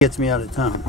Gets me out of town.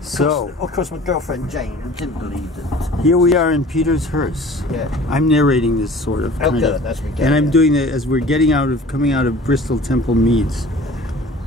So, of course, my girlfriend Jane didn't believe it. Here we are in Peter's hearse. Yeah. I'm narrating this sort of. Oh, good. That's me. And I'm doing it as we're coming out of Bristol Temple Meads.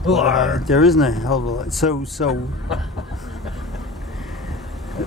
There isn't a hell of a lot. So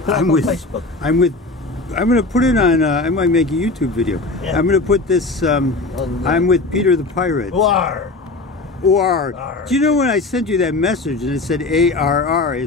I'm with Facebook. I'm going to put it on. I might make a YouTube video. Yeah. I'm going to put this. I'm with Peter the Pirate. Or, do you know when I sent you that message and it said ARR?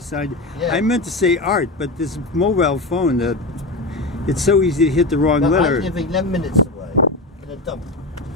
I meant to say art, but this mobile phone, it's so easy to hit the wrong letter. I live 11 minutes away in a dump.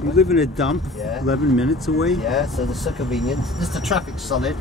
You live in a dump? Yeah. 11 minutes away? Yeah, so it's so convenient. The traffic's solid.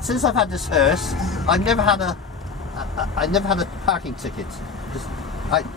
Since I've had this hearse, I've never had a parking ticket.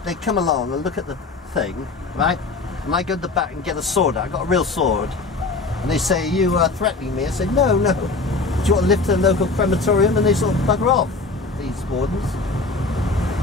They come along and look at the thing, right? And I go to the back and get a sword. I got a real sword. And they say, "Are you threatening me?" I said, "No, no. Do you want to lift to the local crematorium?" And they sort of bugger off, these wardens.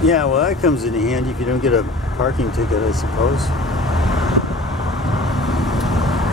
Yeah, well, that comes in handy if you don't get a parking ticket, I suppose.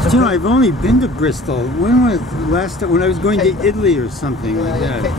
So, you know, I've only been to Bristol. When was the last time? When I was going to Italy or something like that. I've been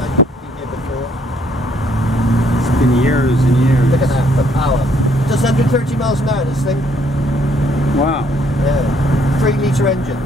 here before. It's been years and years. Look at that, for power. Just 130 miles an hour, this thing. Wow. Yeah. 3-litre engine.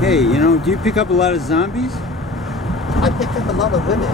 Hey, you know, do you pick up a lot of zombies? I pick up a lot of women.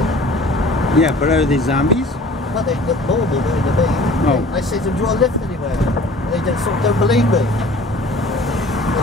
Yeah, but are they zombies? Well, they look normal to me. Oh. I say to them, "Do you want a lift anywhere?" And they don't believe me.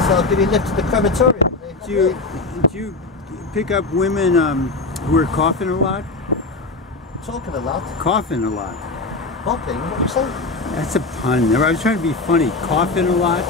So I'll give you a lift to the crematorium. Do you pick up women who are coughing a lot? Talking a lot? Coughing a lot. Hopping? What are you saying? That's a pun. I was trying to be funny. Coughing a lot?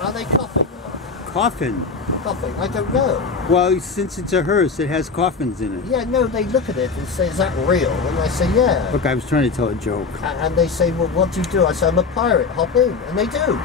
Are they coughing? Coffin. Coffin? I don't know. Well, since it's a hearse, it has coffins in it. Yeah, no, they look at it and say, "Is that real?" And I say, "Yeah." Look, I was trying to tell a joke. And they say, "Well, what do you do?" I say, "I'm a pirate, hop in." And they do.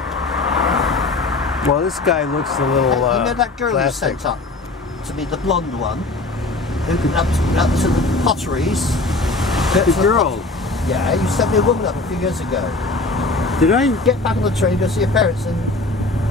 Well, this guy looks a little you know that girl who sent up to me, the blonde one, who up to the potteries? The girl? Yeah, you sent me a woman up a few years ago. Did I? Get back on the train, go see her parents and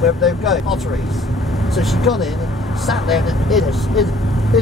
wherever they were going, potteries. So she'd gone in and sat there and hid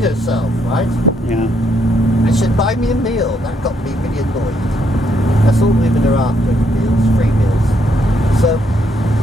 herself, right? Yeah. And she said, "Buy me a meal." That got me really annoyed. That's all women are after, meals, free meals. So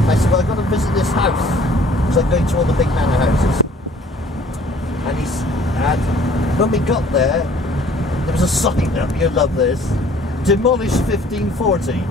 I said, "Well, I've got to visit this house." So I'm going to all the big manor houses. And when we got there was a sign up, you'll love this, "Demolished 1540.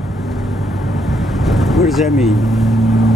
What does that mean?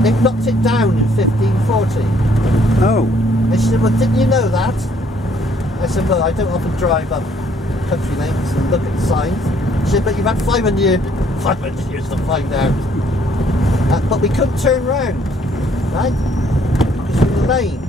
They knocked it down in 1540. Oh. And she said, "Well, didn't you know that?" I said, "Well, I don't often drive up country lanes and look at signs." She said, "But you've had 500 years to find out." But we couldn't turn round, right? Because we're in the lane.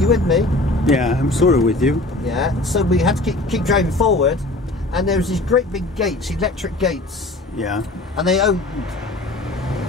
You with me? Yeah, I'm sort of with you. Yeah, so we had to keep driving forward, and there was these great big gates, electric gates. Yeah. And they opened.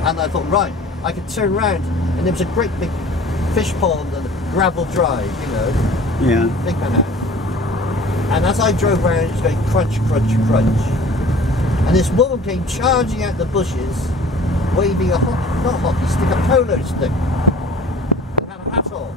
And I thought, right, I could turn round, and there was a great big fish pond and a gravel drive, you know. Yeah. Big man house. And as I drove around, it was going crunch, crunch, crunch. And this woman came charging out the bushes, waving a hockey stick, a polo stick, and had a hat on.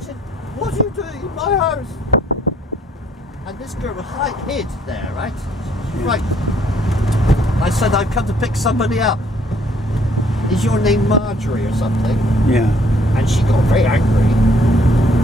She said, "What are you doing in my house?" And this girl was hid there, right? Yeah. Right. I said, "I've come to pick somebody up. Is your name Marjorie or something?" Yeah. And she got very angry.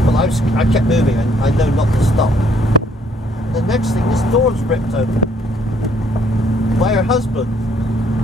But I kept moving and I know not to stop. And the next thing, this door's ripped open by her husband.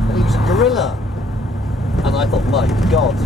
And he was a gorilla. And I thought, my God.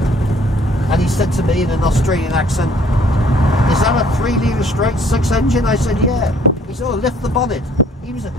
And he said to me in an Australian accent, "Is that a 3-litre straight 6 engine?" I said, "Yeah." He said, "Oh, lift the bonnet." He was a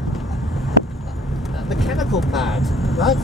mechanical mad, right?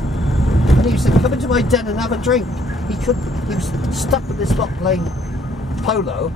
And he said, "Come into my den and have a drink." He was stuck with this lot playing polo,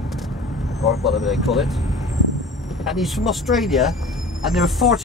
or whatever they call it. And he's from Australia, and there are 40.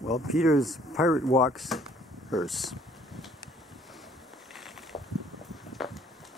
Well, Peter's Pirate Walks hearse.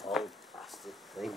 Oh, bastard thing.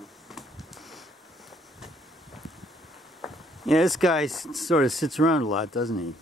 Yeah, this guy sort of sits around a lot, doesn't he?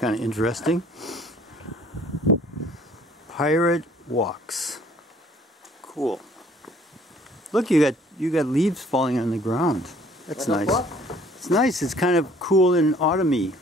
Kind of interesting. Pirate Walks. Cool. Look, you got leaves falling on the ground. That's nice. What? It's nice. It's kind of cool and autumny.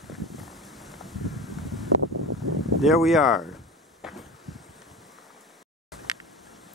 There we are.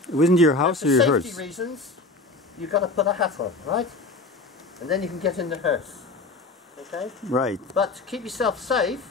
It wasn't your house or your hearse? For safety reasons, you've got to put a hat on, right? And then you can get in the hearse. Okay? Right. But to keep yourself safe,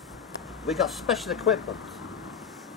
we got special equipment.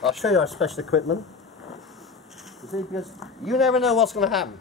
I'll show you our special equipment. You see, because you never know what's going to happen.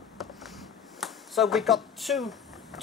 So we got two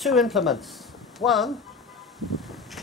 implements. One,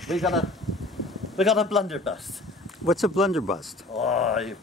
we got a blunderbuss. What's a blunderbuss? Oh, it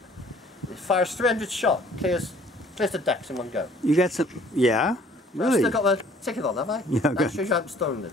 fires 300 shot, clears the decks in one go. You got some? Yeah. Really? I've still got my ticket on, have I? Yeah. That shows you I haven't stolen it.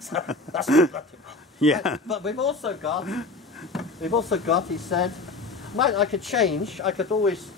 So that's what Yeah. But we've also got. He said, I could change. I could always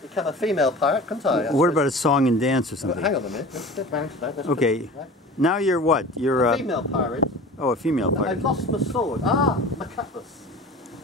become a female pirate, couldn't I? What about a song and dance or something? Hang on a minute. Let's get round to that. Okay. Now you're what? You're a female pirate. Oh, a female pirate. I've lost my sword. Ah, my cutlass.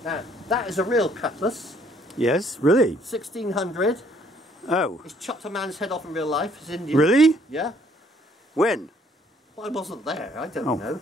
Now that is a real cutlass. Yes, really? 1600. Oh. It's chopped a man's head off in real life. It's Indian. Really? Yeah. When? Well, I wasn't there. I don't know.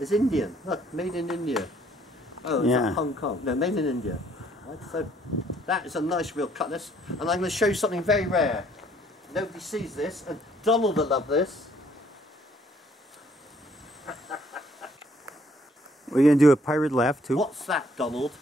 It's Indian. Look, made in India. Oh, it's yeah. Hong Kong. No, made in India. Right, so that is a nice real cutlass. And I'm going to show you something very rare. Nobody sees this, and Donald will love this. We're going to do a pirate laugh too? What's that, Donald?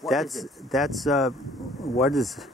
What is it? What is...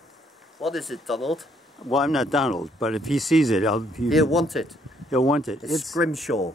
What is it, Donald? Well, I'm not Donald, but if he sees it, He'll want it. He'll want it. It's scrimshaw.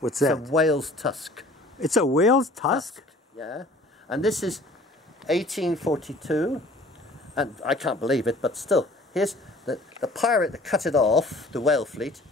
What's that? It's a whale's tusk. It's a whale's tusk? Yeah. And this is 1842. And I can't believe it, but still. Here's the pirate that cut it off, the whale fleet.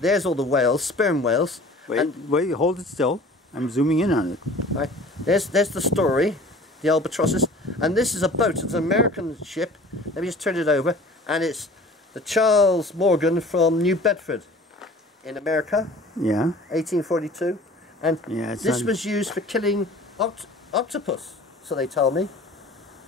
There's all the whales, sperm whales. Wait, hold it still. I'm zooming in on it. Right. There's the story, the albatrosses. And this is a boat. It's an American ship. Let me just turn it over. And it's the Charles Morgan from New Bedford in America. Yeah. 1842. And this was used for killing octopus, so they tell me.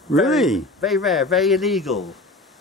Really? Very, very rare, very illegal,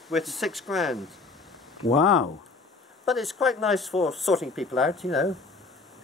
with $6 grand. Wow. But it's quite nice for sorting people out, you know.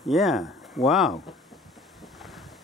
Yeah. Wow.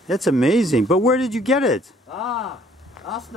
That's amazing. But where did you get it? Ah, ask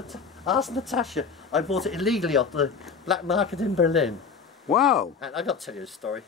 Natasha. I bought it illegally off the black market in Berlin. Wow. And I got to tell you a story.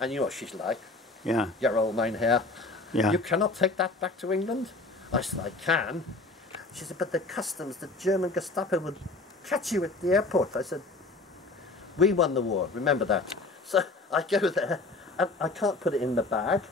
And you know what she's like. Yeah. Your old mine here. Yeah. You cannot take that back to England? I said, I can. She said, but the customs, the German Gestapo would catch you at the airport. I said, we won the war, remember that. So I go there, and I can't put it in the bag.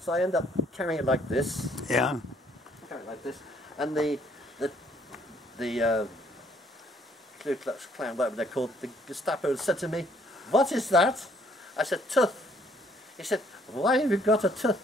So I end up carrying it like this. Yeah. Carrying it like this. And the Ku Klux Klan, whatever they're called, the Gestapo said to me, what is that? I said, tooth. He said, why have you got a tooth?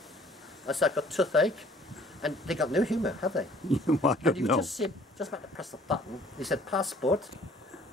I said, I've got toothache. And they got no humour, have they? Well, I don't and you know. just see him, just about to press the button. He said, passport.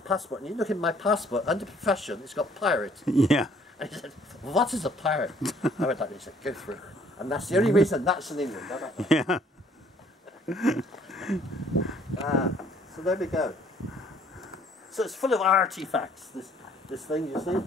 And you look at my passport, under profession, it's got pirate. Yeah. And he said, what is a pirate? I went like this, he said, go through. And that's the only reason that's in England. Yeah. So there we go. So it's full of artifacts, this thing, you see.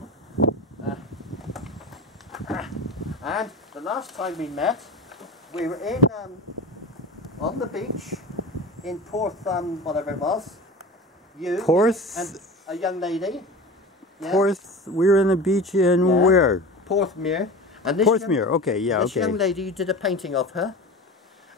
And the last time we met, we were in on the beach in Porth, whatever it was. You Porth? and a young lady. Yeah. Porth. We were on the beach in where? Porthmere. And this Porthmere. Okay. Yeah. This young lady, you did a painting of her,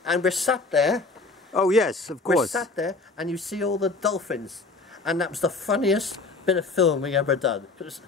and we're sat there. Oh yes, of course. We're sat there, and you see all the dolphins, and that was the funniest bit of film we ever done. It was,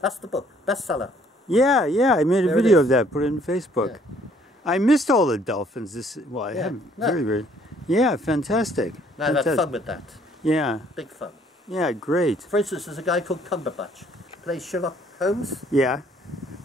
that's the book, bestseller. Yeah, yeah. I made a video of that. Put it on Facebook. Yeah. I missed all the dolphins. I haven't. Very. Yeah, fantastic. No, I've had fun with that. Yeah. Big fun. Yeah, great. For instance, there's a guy called Cumberbatch, plays Sherlock Holmes. Yeah.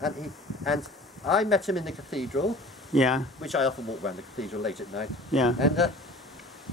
And I met him in the cathedral. Yeah. Which I often walk around the cathedral late at night. Yeah. And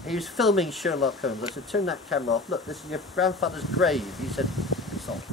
he was filming Sherlock Holmes. I said, turn that camera off. Look, this is your grandfather's grave. He said, it's off.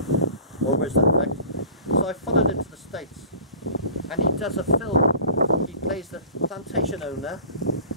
Or where's that effect? So I followed him to the States. And he does a film. He plays the plantation owner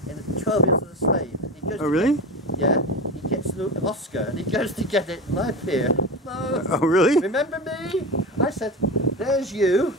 in 12 Years as a Slave. He goes really? Yeah. He gets the Oscar and he goes to get it and I appear. No. Oh, really? Remember me? I said, there's you.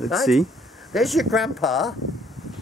Let's see. There's your grandpa.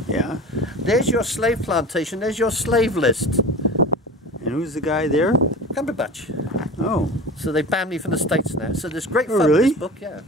Yeah. There's your slave plantation. There's your slave list. And who's the guy there? Cumberbatch. Oh. So they banned me from the States now. So there's great fun really? with this book, yeah.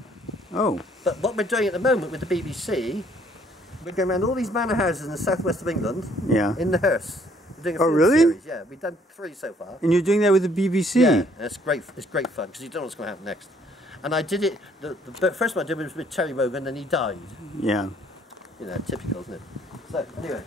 Oh. But what we're doing at the moment with the BBC, we're going around all these manor houses in the southwest of England. Yeah. In the hearse. We're doing a oh, film really? series. Yeah, we've done 3 so far. And you're doing that with the BBC? Yeah, and it's great fun because you don't know what's going to happen next. And I did it, the first one I did was with Terry Wogan, and he died. Yeah. You know, typical, isn't it? So, anyway.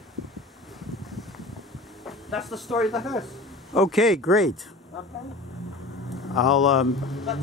That's the story of the hearse. Okay, great. Okay. I'll, But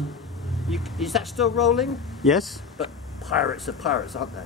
is that still rolling? yes? But pirates are pirates, aren't they?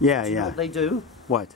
Yeah, Do you know yeah. what they do? What?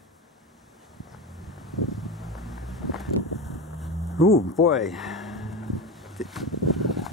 Ooh, boy.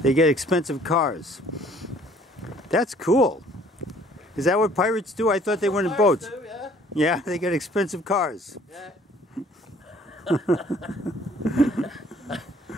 They get expensive cars. That's cool. Is that what pirates do? I thought they went in boats. Do, yeah. Yeah, they get expensive cars. Yeah.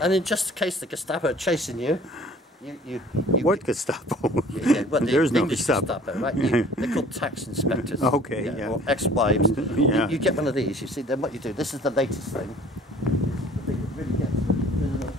And in just in case the Gestapo are chasing you, you What Gestapo? well, There's no English Gestapo. right? They're called tax inspectors. Okay, yeah. Or ex-wives. Yeah. You get one of these, you see, then what you do, this is the latest thing. The thing that really gets rid of them.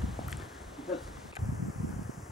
Because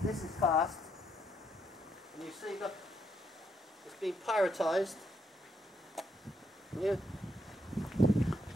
this is fast, and you see it's being piratised. Yeah.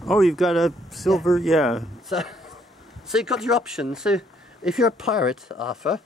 Oh, you've got a silver, yeah. So you've got your options. So if you're a pirate, Arthur.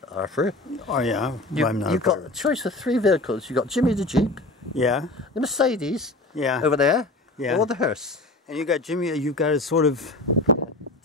Oh, yeah. I'm not. You've got a choice of 3 vehicles. You've got Jimmy the Jeep, Yeah. the Mercedes, Yeah. over there, Yeah. or the hearse. And you got Jimmy. You've got a sort of.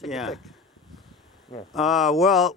Take Yeah. a pick. Well,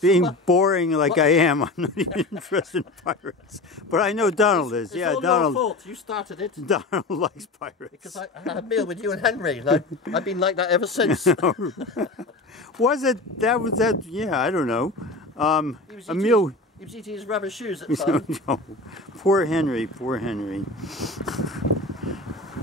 being boring like I am, I'm not even interested in pirates. But I know Donald is. It's Yeah, all Donald. your fault. You started it. Donald likes pirates. Because I had a meal with you and Henry, and I've been like that ever since. Was it? That was that? Yeah, I don't know. He was A meal. He was eating his rubber shoes at the time. No. Poor Henry. Poor Henry.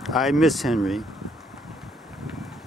I miss Henry.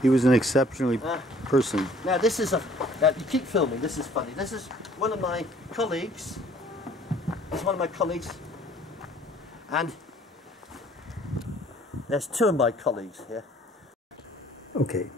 He was an exceptionally person. Now this is now you keep filming. This is funny. This is one of my colleagues. This is one of my colleagues, and there's 2 of my colleagues here. Okay.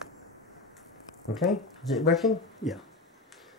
Okay, is it working? Yeah.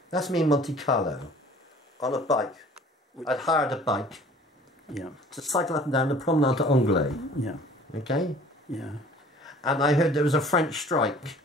That's me in Monte Carlo, on a bike. I'd hired a bike Yeah. to cycle up and down the Promenade d'Anglais. Yeah. Okay, Yeah. and I heard there was a French strike.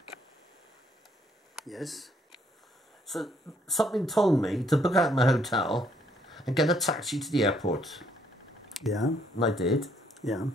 Yes. So something told me to book out my hotel and get a taxi to the airport. Yeah. And I did. Yeah.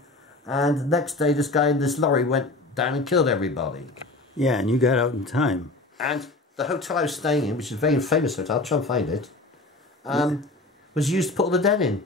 And the next day this guy in this lorry went down and killed everybody. Yeah, and you got out in time. And the hotel I was staying in, which is a very famous hotel, I'll try and find it, was used to put all the dead in.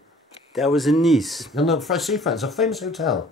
That was in Nice. No, Sea France, a famous hotel.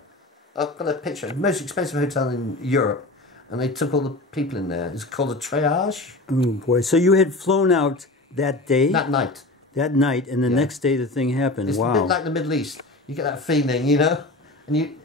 I've got a picture, the most expensive hotel in Europe. And they took all the people in there. It's called a triage. Oh boy! So you had flown out that day? That night. That night, and the next day the thing happened. It's wow! a bit like the Middle East. You get that feeling, you know, and you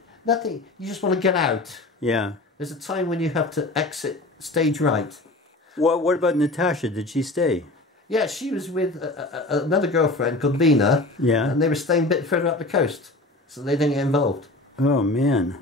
just want to get out. Yeah. There's a time when you have to exit stage right. What about Natasha? Did she stay? Yeah, she was with another girlfriend called Bina. Yeah. And they were staying a bit further up the coast, so they didn't get involved. Oh man!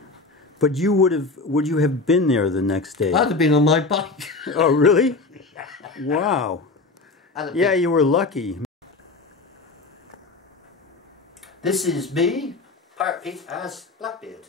But you would you have been there the next day? I'd have been on my bike. Oh really? Wow! Yeah, you were lucky. This is me, Pirate Pete, as Blackbeard,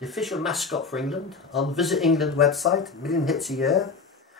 the official mascot for England, on the Visit England website, 1 million hits a year.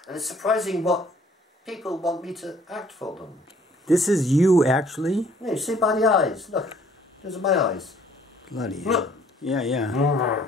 And it's surprising what people want me to act for them. This is you, actually? Yeah, you see by the eyes. Look, those are my eyes. Bloody hell. Yeah, yeah.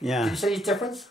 Yeah. Can you see the difference?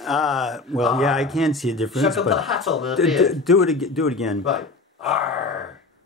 Well, yeah, I can see a difference. Shall I put a hat on and a beard? Do it again. Right.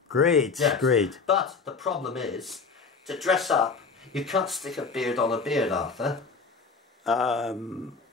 Great, Yes. great. But the problem is, to dress up, you can't stick a beard on a beard, Arthur.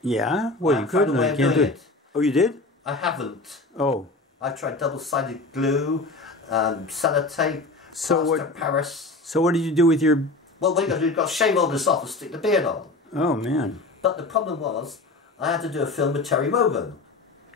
Yeah? Well, you I found could. a No, way you of can't do doing it. Oh, you did? I haven't. Oh. I've tried double-sided glue, sellotape, plaster Paris. So what did you do with your... Well, what you got to do, you've got to shave all this off and stick the beard on. Oh, man. But the problem was, I had to do a film with Terry Wogan.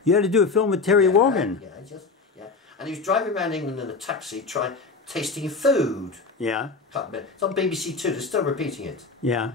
You had to do a film with Terry Wogan? Yeah. And he was driving around England in a taxi, tasting food. Yeah. It's on BBC Two. They're still repeating it. Yeah.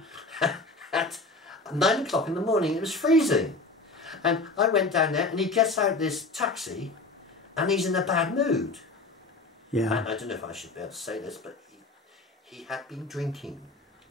At 9 o'clock in the morning, it was freezing. And I went down there, and he gets out this taxi, and he's in a bad mood. Yeah. And I don't know if I should be able to say this, but he had been drinking.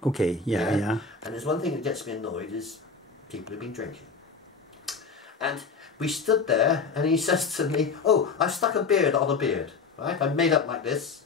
Okay, yeah. And there's one thing that gets me annoyed is people who've been drinking. And we stood there, and he says to me, "Oh, I stuck a beard on a beard, right? I made up like this."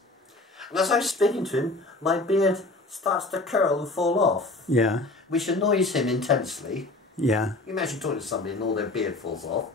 And as I was speaking to him, my beard starts to curl and fall off. Yeah. Which annoys him intensely. Yeah. You imagine talking to somebody and all their beard falls off.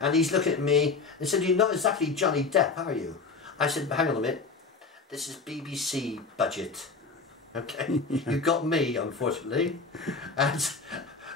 And he's looking at me and said, "You're not exactly Johnny Depp, are you?" I said, "Hang on a minute. This is BBC budget. Okay? You got me, unfortunately." And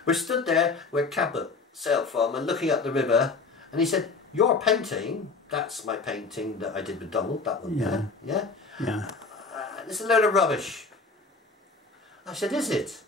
we stood there where Cabot sailed from and looking up the river. And he said, "Your painting," that's my painting that I did with Donald, that one. Yeah. Yeah? Yeah. "It's a load of rubbish." I said, "Is it?"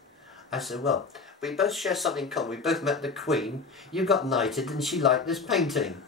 I said, "Well, we both share something in common. We both met the Queen. You got knighted and she liked this painting.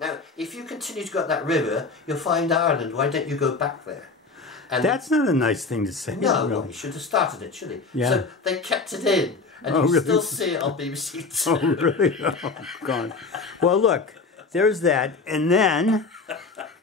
Now, if you continue to go up that river, you'll find Ireland. Why don't you go back there?" And that's not a nice thing to say. No, well, he should have started it, shouldn't he? Yeah. So they kept it in. And you really? still see it on BBC Two. Oh, really? Oh, God. Well, look, there's that. And then,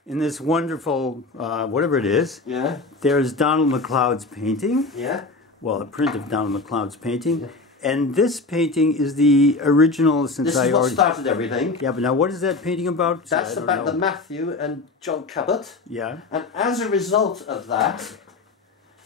in this wonderful, whatever it is, Yeah. there's Donald MacLeod's painting. Yeah. Well, a print of Donald MacLeod's painting. Yeah. And this painting is the original since This is what started everything. Yeah, but now what is that painting about? That's about the Matthew and John Cabot. Yeah. And as a result of that,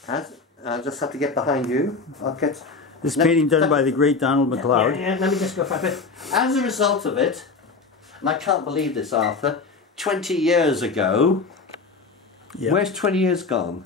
I just have to get behind you. I'll get... This painting done by the great Donald MacLeod. Yeah, let me just go for a bit. As a result of it, and I can't believe this, Arthur, 20 years ago, Yep. Where's 20 years gone?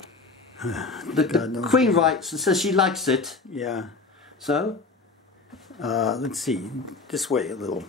The Queen writes and says she likes it. Yeah. So? Let's see. This way a little.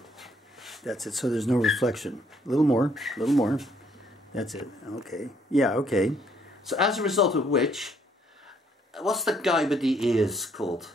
That's it. So there's no reflection. A little more. A little more. That's it. Okay. Yeah, okay. So as a result of which, what's the guy with the ears called?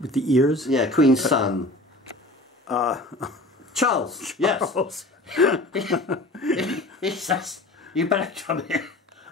With the ears? Yeah, Queen's son. Charles. Charles. Yes. He says, "You better come here.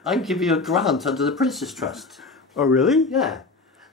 I can give you a grant under the Prince's Trust." Oh, really? Yeah.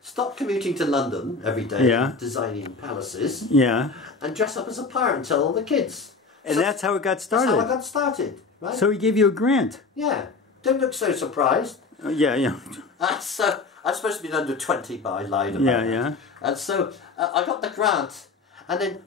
Stop commuting to London every day, Yeah. designing palaces, Yeah. and dress up as a pirate and tell all the kids. And that's how it got started. That's how I got started, right? So he gave you a grant. Yeah. Don't look so surprised. Yeah. So I'm supposed to be under 20, but I lied about it. Yeah. And so I got the grant, and then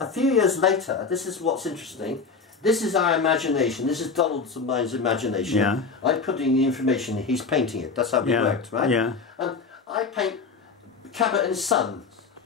a few years later, this is what's interesting. This is our imagination. This is Donald's and mine's imagination. Yeah. I put in the information, he's painting it. That's how we worked, right? Yeah. And I paint Cabot and his son.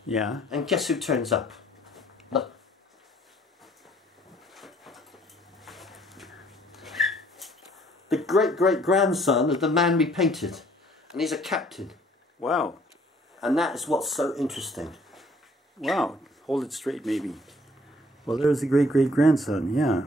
Yeah. And guess who turns up? Look. The great-great-grandson of the man we painted. And he's a captain. Wow. And that is what's so interesting. Wow. Hold it straight, maybe. Well, there's the great-great-grandson, yeah.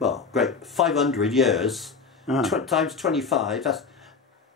Well, great. 500 years. Ah. Times 25. That's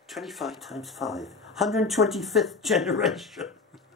25 times 5. 125th generation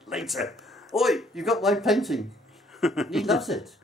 later. Oi, you got my painting. He loves it.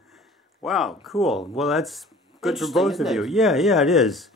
Wow, cool. Well, that's good for both of you. Yeah, it is.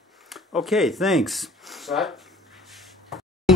Okay, thanks. Right.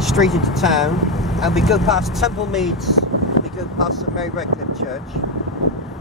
Straight into town, and we go past Temple Meads. We go past St Mary Redcliffe Church.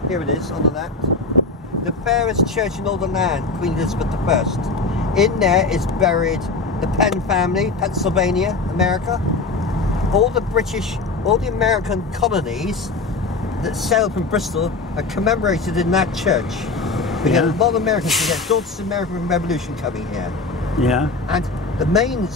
Here it is on the left. The fairest church in all the land, Queen Elizabeth I. In there is buried the Penn family, Pennsylvania, America. All the American colonies that sailed from Bristol are commemorated in that church. We get a lot of Americans to get George's American Revolution coming here. Yeah. And the main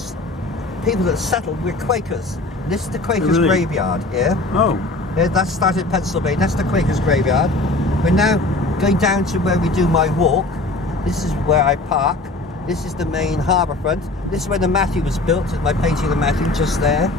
people that settled were Quakers. And this is the Quakers' graveyard here. Oh. Yeah, that started in Pennsylvania. That's the Quakers' graveyard. We're now going down to where we do my walk. This is where I park. This is the main harbour front. This is where the Matthew was built, my painting of the Matthew just there.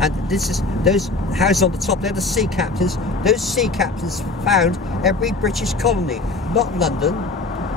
And this is those houses on the top, they're the sea captains. Those sea captains found every British colony, not London.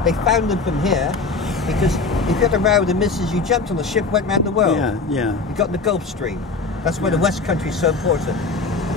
They found them from here because if you had a row with the missus, you jumped on the ship, went round the world. Yeah. You got in the Gulf Stream. That's why the West Country is so important.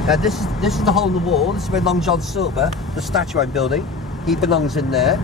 Now this is the hole in the wall. This is where Long John Silver, the statue I'm building, he belongs in there.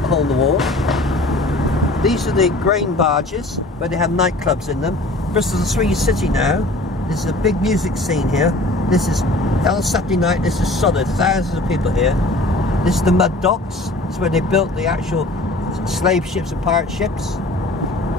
The hole in the wall. These are the grain barges where they have nightclubs in them. Bristol's a swinging city now. This is a big music scene here. This is on Saturday night. This is solid. Thousands of people here. This is the mud docks. This is where they built the actual slave ships and pirate ships.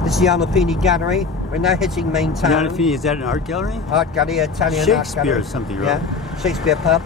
This is the Arnolfini Gallery. We're now hitting main town. Arnolfini, is that an art gallery? Art gallery, Italian art Shakespeare gallery. or something, right? Yeah, Shakespeare pub.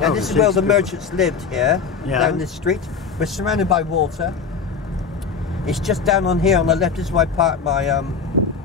Now Oh, this is where the Shakespeare. merchants lived here, down this street. We're surrounded by water. It's just down on here on the left. This is where I park my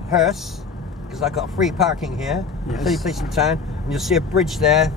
hearse, because I got free parking here. Yes. Any place in town, and you'll see a bridge there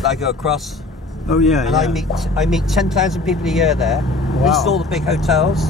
that I go across. Oh yeah, And yeah. I meet 10,000 people a year there. Wow. This is all the big hotels.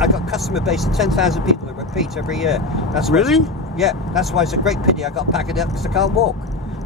I got customer base of 10,000 people that repeat every year. That's why Really? Yeah, that's why it's a great pity I got to pack it up because I can't walk.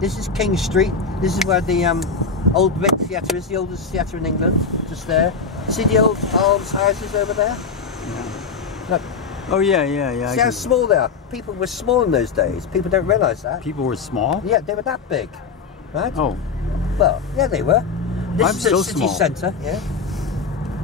This is King Street. This is where the old Vic Theatre is, the oldest theatre in England, just there. See the old alms houses over there? Yeah. Look, Oh yeah, yeah, yeah. see how small they are? People were small in those days. People don't realise that. People were small? Yeah, they were that big, right? Oh. Well, yeah, they were. This I'm is still the city small. centre, yeah.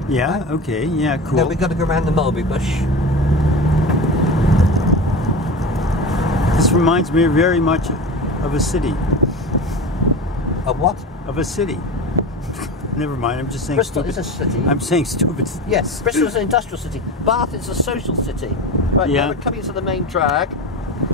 Yeah, okay, yeah, cool. Now we've got to go around the mulberry bush. This reminds me very much of a city. Of what? Of a city. Never mind, I'm just saying Bristol stupid. is a city. I'm saying stupid. Yes, Bristol is an industrial city. Bath is a social city. Right, Yeah. now we're coming to the main drag.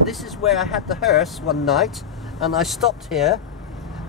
This is where I had the hearse one night, and I stopped here,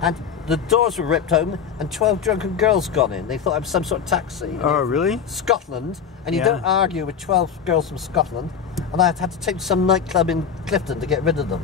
and the doors were ripped open, and 12 drunken girls got in. They thought I was some sort of taxi. Oh, really? Scotland, and you Yeah. don't argue with 12 girls from Scotland, and I had to take to some nightclub in Clifton to get rid of them.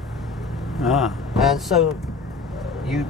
Ah. And so, you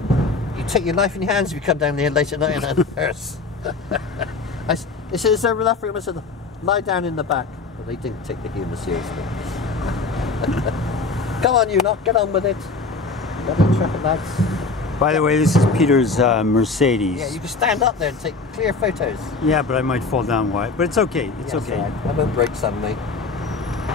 take your life in your hands if you come down here late at night in a hearse. They said, is there enough room? I said, lie down in the back. But they didn't take the humour seriously. Come on, you lot, get on with it. Got the traffic lights. By the way, this is Peter's Mercedes. Yeah, you can stand up there and take clear photos. Yeah, but I might fall down wide. But it's okay. It's Yes, okay. all right. I won't break suddenly.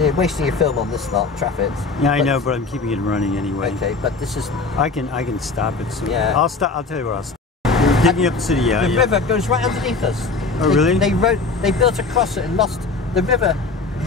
You're wasting your film on this lot, traffic. Yeah, I know, but I'm keeping it running anyway. Okay, but this is I can stop it soon. Yeah. I'll stop. I'll tell you what. I'll stop. We're digging up the city. Yeah. the yeah. river goes right underneath us. Oh, really? They built across it and lost the river.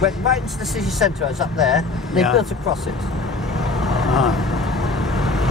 Went right into the city centre. It's up there. They Yeah. built across it. Ah.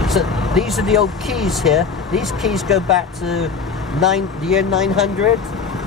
So these are the old quays here. These quays go back to the year 900,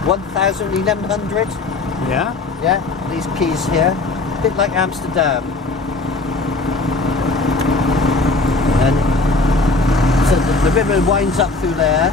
1000, 1100. Yeah. Yeah, these quays here, a bit like Amsterdam. And so the river winds up through there.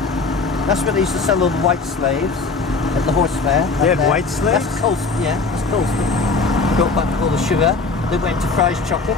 That's where they used to sell all the white slaves at the horse fair. They up had there. white slaves? That's Colston, yeah, that's Colston. Built back all the sugar. They went to Fry's chocolate.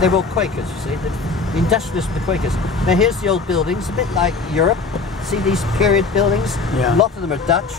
They were all Quakers, you see. The industrialists were the Quakers. Now here's the old buildings, a bit like Europe. See these period buildings? Yeah. A lot of them are Dutch.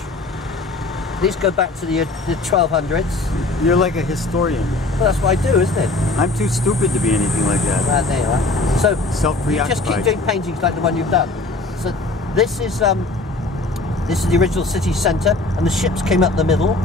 These go back to the 1200s. You're like a historian. Well, that's what I do, isn't it? I'm too stupid to be anything like that. Right, there you are. So you just Self-preoccupied. keep doing paintings like the one you've done. So this is the original city centre, and the ships came up the middle.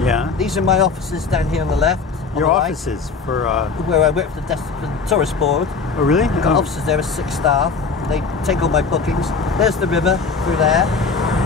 Yeah. These are my offices down here on the left. on Your the right, offices for. where I work for the tourist board. Oh really? I've got Oh. offices there with 6 staff. They take all my bookings. There's the river through there.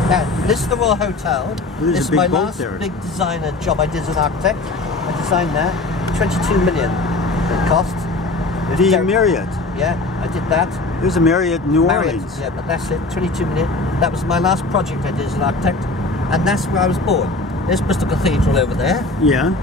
Now, this is the Royal Hotel. There's This is a big my boat last there. big designer job I did as an architect. I designed that. 22 million it cost. It was The der- Marriott. Yeah, I did that. There's a Marriott New Marriott, Orleans. yeah, but that's it. 22 million. That was my last project I did as an architect, and that's where I was born. There's Bristol Cathedral over there. Yeah.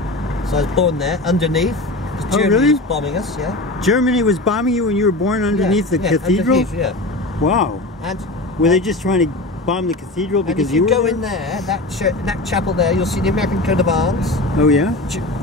So I was born there underneath. 'Cause Oh, Germany really? was bombing us, yeah. Germany was bombing you when you were born underneath yeah, the yeah, cathedral? Underneath, yeah. Wow. And Were they just trying to bomb the cathedral And because if you were go there? in there, that chapel there, you'll see the American coat of arms. Oh yeah?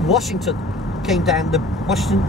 Washington came down, the Washington,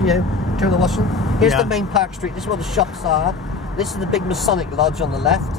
General Washington. Here's Yeah. the main Park Street, this is where the shops are. This is the big Masonic lodge on the left,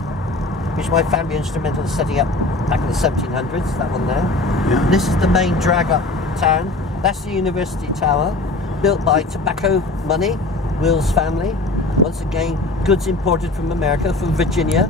which my family instrumental in setting up back in the 1700s, that one there. Yeah. This is the main drag up town. That's the University Tower, built by tobacco money, Will's family. Once again, goods imported from America, from Virginia.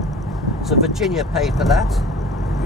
So Virginia paid for that.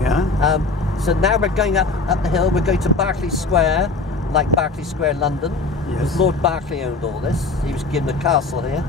Yeah. So now we're going up the hill. We're going to Berkeley Square, like Berkeley Square, London. Yes. Lord Berkeley owned all this. He was given a castle here.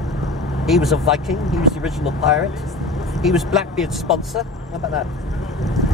He was a Viking. He was the original pirate. He was Blackbeard's sponsor. How about that?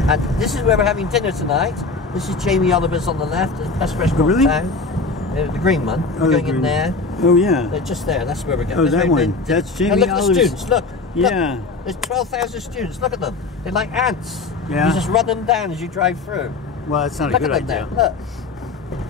And this is where we're having dinner tonight. This is Jamie Oliver's on the left, the best restaurant really? in town. The green one. We're going in there. Oh yeah. They're just there. That's where we're going. Oh, that one. That's Jamie Oliver's. Look at the Oliver's. students. Look. Yeah. There's 12,000 students. Look at them. They're like ants. Yeah. You just run them down as you drive through. Well, that's not a good idea. Look.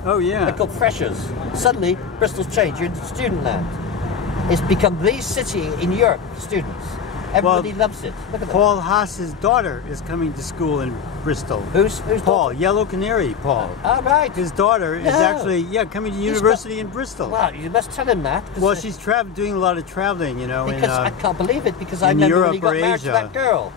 Oh yeah. They're called freshers. Suddenly, Bristol's changed. You're in student land. It's become the city in Europe for students. Everybody loves it. Look at Paul Haas's daughter is coming to school in Bristol. Who's Paul? daughter? Yellow Canary, Paul. Oh, right. His daughter is actually coming to university in Bristol. Well, you must tell him that. Well, she's doing a lot of traveling, you know. Because I can't believe it, because I in remember Europe when he got or married to Asia. that girl.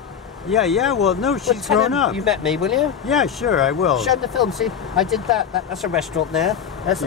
Yeah. Well, no, she's Tell grown him up. You met me, will you? Yeah, sure, I will. Show him the film. See, I did that. That's a restaurant there. That's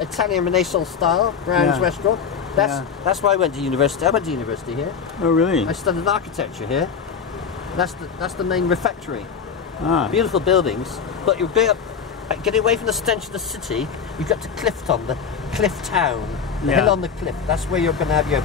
Italian Renaissance style, Brown's restaurant. That's why I went to university. I went to university here. Oh, really? I studied architecture here. That's the main refectory. Ah. Beautiful buildings, but you're getting away from the stench of the city. You've got to the cliff town, the hill on the cliff. That's where you're going to have your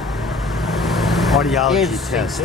audiology test.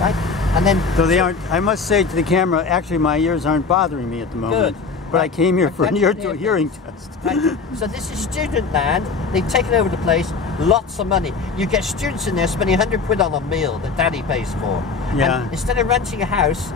Right? And then, so they aren't. I must say to the camera, actually, my ears aren't bothering me at the moment. Good. But I came here for an hearing test. Right. So this is student land. They've taken over the place. Lots of money. You get students in there spending 100 quid on a meal that Daddy pays for. Yeah. And instead of renting a house,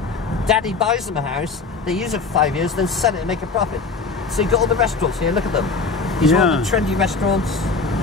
Daddy buys them a house. They use it for 5 years, then sell it and make a profit. So you've got all the restaurants here. Look at them. These are all the trendy restaurants.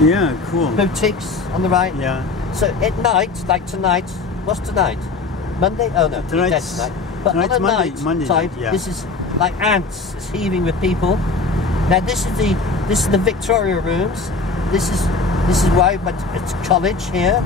Yeah, cool. Boutiques on the right. Yeah. So at night, like tonight, what's tonight? Monday? Oh no, tonight's tonight. But on a Monday night, this is like ants. It's heaving with people. Now this is the Victoria rooms. This is why I went to college here.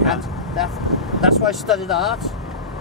Yeah. And that's why I studied art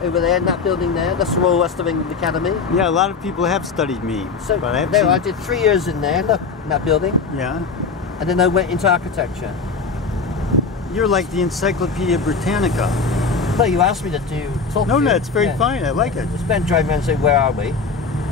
over there in that building there. That's the Royal West of England Academy. Yeah, a lot of people have studied me. So but I did 3 years in there. Look, in that building. Yeah. And then I went into architecture. You're like the Encyclopedia Britannica. Well, you asked me to talk to you. No, it's very fine. I like it. Just been driving around and saying, where are we?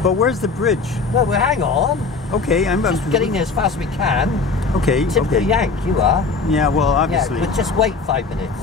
But where's the bridge? Well, hang on. Okay, I'm just getting there as fast as we can. Okay. Typical Yank, you are. Yeah, well, obviously. Yeah, but just wait 5 minutes.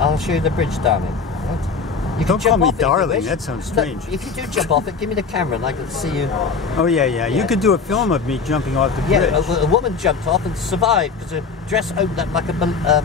I'll show you the bridge, darling. Right? You Don't call me darling. That sounds strange. Look, if you do jump off it, give me the camera and I can see you. Oh yeah. You could do a film of me jumping off the bridge. Yeah, a woman jumped off and survived because her dress opened up like a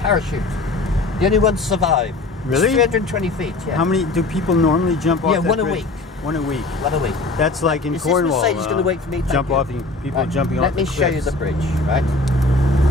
parachute. The only one survived. Really? It's 320 feet. Yeah. How many do people normally jump off? Yeah, that one bridge? a week. One a week. One a week. That's like in Cornwall. Is this Mercedes going to wait for me? Jump off, people jumping off the cliffs. Let me show you the bridge, right?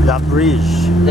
La bridge.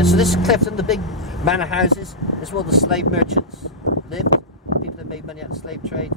So this is Clifton, the big manor houses. This is where the slave merchants lived. People that made money out of the slave trade.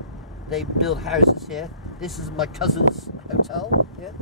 They build houses here. This is my cousin's hotel. Yeah.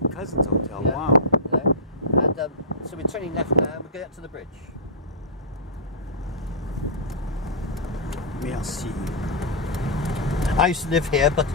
Your cousin's hotel. Yeah. Wow. You know? And so we're turning left now. We're going up to the bridge. Merci. I used to live here, but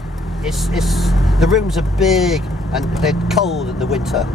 it's the rooms are big and they're cold in the winter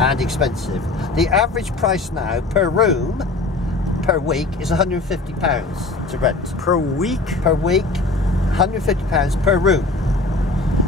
and expensive. The average price now per room per week is £150 to rent. Per week? Per week, £150 per room.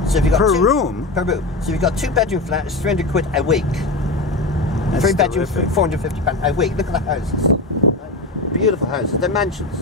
So if you've got per room? Per room. So if you've got 2-bedroom flat, it's 300 quid a week. That's 3 bedrooms, terrific. £450 a week. Look at the houses. Right? Beautiful houses. They're mansions,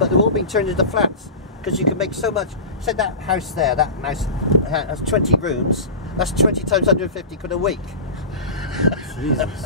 but they're all being turned into flats because you can make so much. Say that house there, that house has 20 rooms. That's 20 times 150 quid a week. Jesus.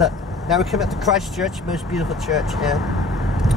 Look, now we're coming up to Christchurch, most beautiful church here.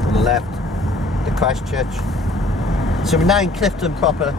On the left, the Christchurch. So we're now in Clifton proper.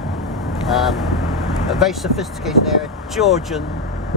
A very sophisticated area, Georgian,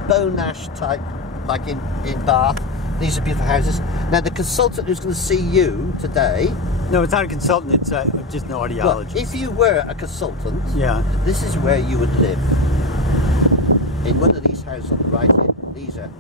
Bonash type, like in Bath. These are beautiful houses. Now the consultant who's going to see you today. No, it's not a consultant, it's just an audiologist. Well, if you were a consultant, yeah, this is where you would live. In one of these houses on the right here. These are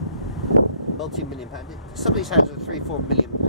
multi-million pounds. Some of these houses are £3-4 million.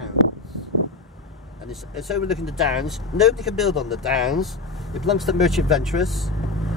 And it's overlooking the Downs. Nobody can build on the Downs. It belongs to merchant venturers.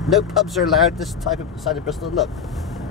No pubs are allowed this type of side of Bristol. Look,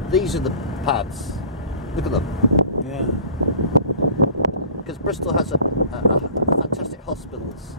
these are the pads. Look at them. Yeah. Because Bristol has a fantastic hospitals,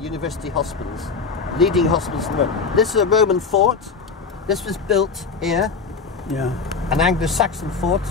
university hospitals, leading hospitals in the world. This is a Roman fort. This was built here. Yeah. An Anglo-Saxon fort,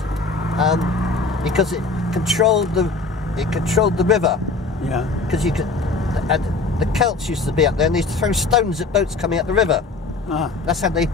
because it controlled the river. Yeah. Because you could, and the Celts used to be up there, and they used to throw stones at boats coming out the river. Ah. That's how they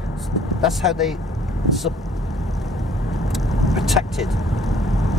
protected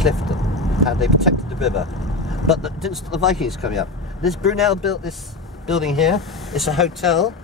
Clifton. How they protected the river. But didn't stop the Vikings coming up. This Brunel built this building here. It's a hotel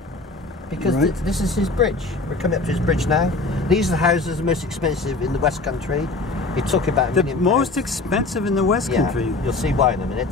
because Right. this is his bridge. We're coming up to his bridge now. These are the houses most expensive in the West Country. He took about £1 The million. most expensive in the West Country. You'll see why in a minute.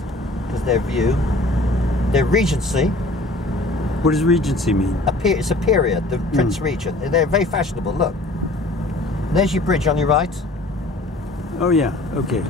Because their view, their Regency. What does Regency mean? It's a period. The Prince Regent. They're very fashionable. Look. There's your bridge on your right. Oh yeah. Okay.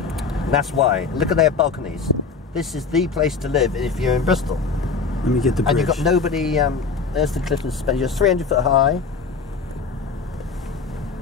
That's why. Look at their balconies. This is the place to live if you're in Bristol. Let me get the bridge. And you've got nobody. There's the Clifton Suspension. It's 300 foot high.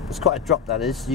It's quite a drop, that is.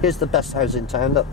Here's the best house in town. Look,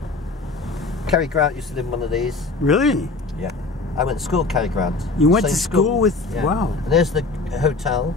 Cary Grant used to live in one of these. Really? Yeah. I went to school at Cary Grant. You went Same to school with? Yeah. Wow. And there's the hotel,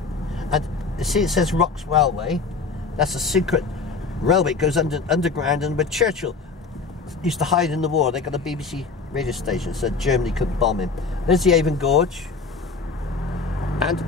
and you see it says Rocks Railway. That's a secret railway. It goes underground, and where Churchill used to hide in the war, they got a BBC radio station, so Germany couldn't bomb him. There's the Avon Gorge, and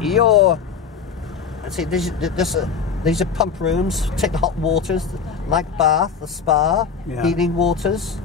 these are pump rooms. Take the hot waters, like Bath, the spa, healing waters.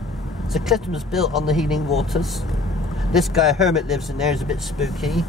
So Clifton was built on the healing waters. This guy, Hermit, lives in there. He's a bit spooky.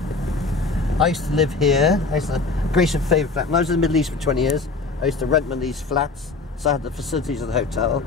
I used to live here. I used to Grace and Favour flat. When I was in the Middle East for 20 years, I used to rent one of these flats, so I had the facilities of the hotel.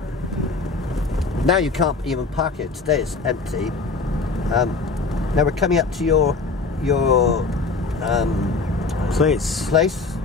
Now you can't even park it. Today it's empty. Now we're coming up to your place.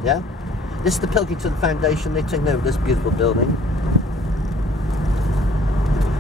Yeah. This is the Pilkington Foundation. They've taken over this beautiful building.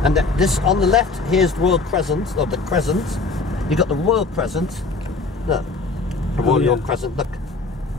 And this on the left, here's the Royal Crescent, or the Crescent. You've got the Royal Crescent. Look, the Royal York Crescent. Look.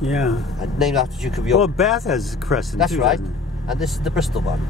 Yeah. Named after Duke of York. Well, Bath has a crescent. That's too, right. doesn't it? And this is the Bristol one.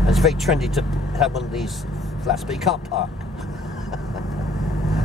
And it's very trendy to have one of these flats, but you can't park.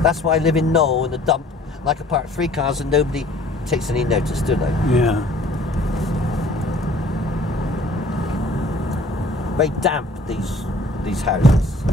That's why I live in Knoll in the dump. And I can park 3 cars and nobody takes any notice, do they? Yeah. Very damp, these houses.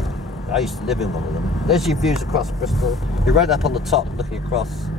I used to live in one of them. There's your views across Bristol. You're right up on the top looking across.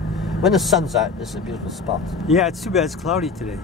When the sun's out, this is a beautiful spot. Yeah, it's too bad it's cloudy today.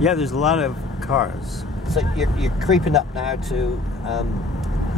Yeah, there's a lot of cars. So you're creeping up now to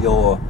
your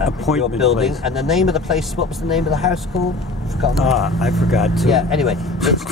appointment building. place. And the name of the place, what was the name of the house called? Forgotten. I forgot too. Yeah, anyway, it's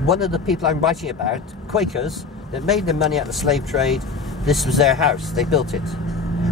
one of the people I'm writing about, Quakers, that made their money out of the slave trade. This was their house, they built it.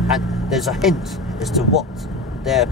And there's a hint as to what their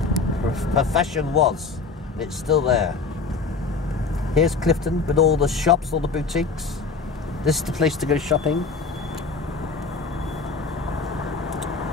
profession was. And it's still there. Here's Clifton with all the shops, all the boutiques. This is the place to go shopping.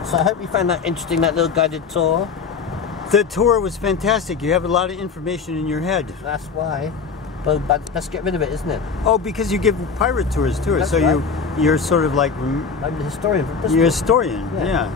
So I hope you found that interesting, that little guided tour. The tour was fantastic. You have a lot of information in your head. That's why. But let's get rid of it, isn't it? Oh, because you give pirate tours too. That's so right. you're sort of like... I'm the historian for Bristol. You're a historian, yeah.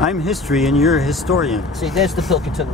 I'm history and you're a historian. See, there's the Pilkington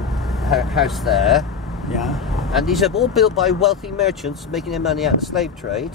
house there. Yeah. And these are all built by wealthy merchants making their money out of the slave trade.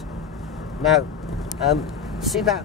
Now, see that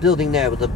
building there with the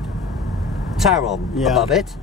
tower on above it?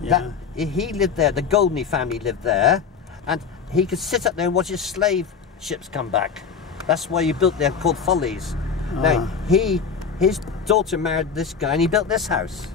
Yeah. He lived there, the Goldney family lived there, and he could sit up there and watch his slave ships come back. That's why you built there, called Follies. Now, his daughter married this guy and he built this house.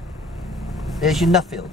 There's your Nuffield.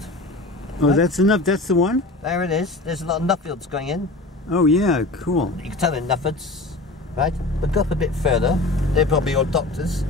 Oh, right? That's enough. That's the one? There it is. There's a lot of Nuffields going in. Oh, yeah, cool. You can tell they're Nuffords, right? But go up a bit further. They're probably your doctors.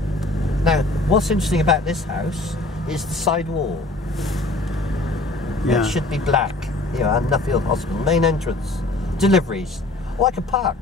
Now, what's interesting about this house is the side wall. Yeah. It should be black. You know, Nuffield Hospital, main entrance, deliveries. Oh, I can park.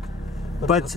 But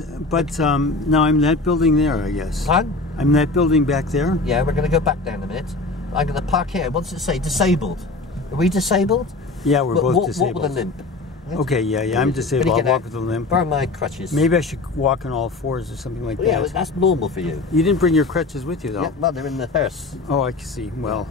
now I'm that building there, I guess. Pardon? I'm that building back there? Yeah, we're going to go back there in a minute. I'm going to park here. What does it say? Disabled. Are we disabled? Yeah, we're both disabled. Walk with a limp. Right? Okay, yeah, I'm disabled. I'll walk with a limp. Borrow my crutches. Maybe I should walk on all fours or something like that. Yeah, that's normal for you. You didn't bring your crutches with you, though. Yeah, well, they're in the hearse. Oh, I can see. Well,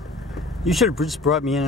you should have just brought me in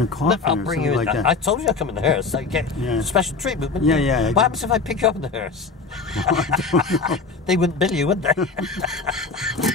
a coffin Look, I'll or bring something you in. like that. I told you I'd come in the hearse. So you get special treatment, wouldn't you? Yeah. What happens if I pick you up in the hearse? I don't know. They wouldn't bill you, would they?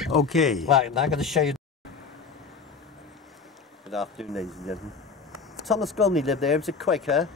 Okay. Right, now I'm going to show you. Good afternoon, ladies and gentlemen. Thomas Gomney lived there. He was a Quaker.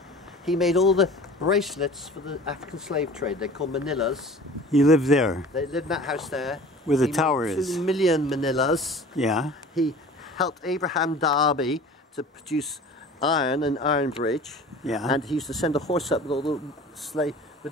He made all the bracelets for the African slave trade. They're called manillas. He lived there, They lived in that house there. where the He tower made is. 2 million manillas. Yeah, He helped Abraham Darby to produce iron and iron bridge. yeah. And he used to send a horse up with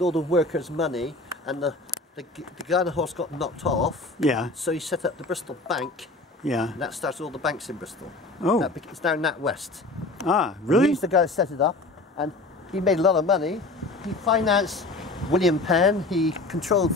all the workers' money, and the guy on the horse got knocked off. Yeah, So he set up the Bristol Bank, yeah. and that started all the banks in Bristol. Oh, It's down that west. ah, He really? was the guy that set it up, and he made a lot of money. He financed William Penn. He controlled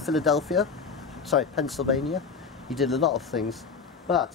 Pennsylvania. He did a lot of things, but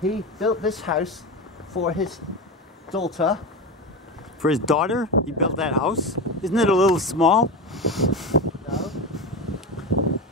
he built this house for his daughter. For his daughter, he built that house? Isn't it a little small? No.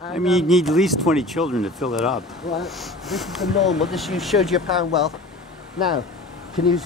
I mean, you'd need at least 20 children to fill it up. Well, this is the normal. This you showed your pound wealth. Now, can you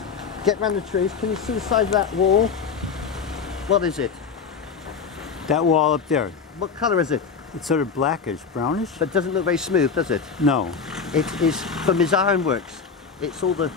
get round the trees? Can you see the side of that wall? What is it? That wall up there, What colour is it? it's sort of blackish, brownish? But it doesn't look very smooth, does it? No. It is from his ironworks. It's all the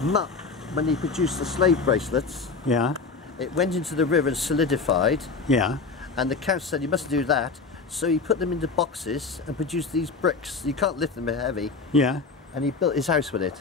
muck when he produced the slave bracelets. Yeah, It went into the river and solidified, yeah. and the count said you mustn't do that. So he put them into boxes and produced these bricks. You can't lift them, they're heavy. Yeah. And he built his house with it.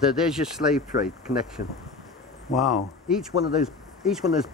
There's your slave trade connection. Wow. Each one of those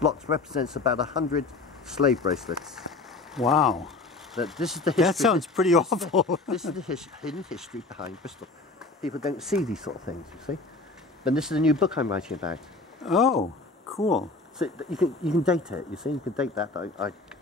blocks represents about 100 slave bracelets. Wow. This is the history. That sounds pretty awful. This is the hidden history behind Bristol. People don't see these sort of things, you see. And this is a new book I'm writing about. Oh, cool. So you can date it, you see. You can date that.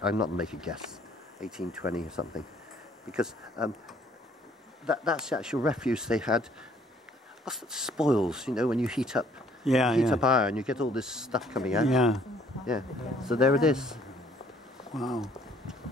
I'm not making a guess. 1820 or something, because that's the actual refuse they had. What's that? Spoils, you know, when you heat up. Yeah, heat yeah. up iron, you get all this stuff coming out. Yeah. Yeah. So there it is. Wow.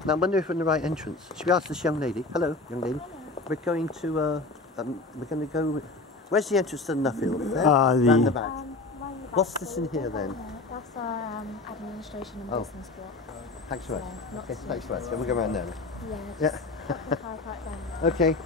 Now I wonder if we're in the right entrance. Should we ask this young lady? Hello, young lady. We're going to go. Where's the entrance to Nuffield? There? Round the back. What's this in here then? That's our administration and business block. Thanks very much. So, not Okay, to- thanks very much. We'll go around there. Yeah. Yeah. Just the car park down there. Okay.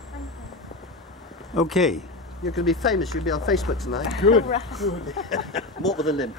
Okay. You're going to be famous. You'll be on Facebook tonight. Good. Walk with a limp.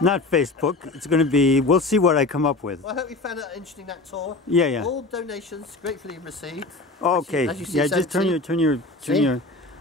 Not Facebook. It's going to be, we'll see what I come up with. Well, I hope you found it interesting, that tour. Yeah, yeah. All donations gratefully received. Okay. as you see, Yeah, it's just turn empty. your, See?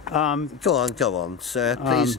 Go on, sir. Please.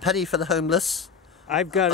Penny for the homeless. I've got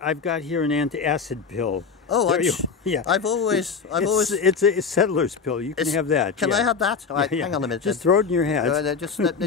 I've got here an antacid pill. Oh, There you- yeah. I've always. It's a settler's pill. You can have that. Can yeah. I have that? All right, Yeah, yeah. hang on a minute. Just then. throw it in your head. No,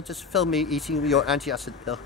just film me eating your anti-acid pill.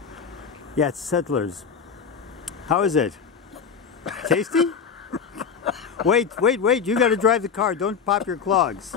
Yeah, it's settlers. How is it? Tasty? Wait. You got to drive the car. Don't pop your clogs.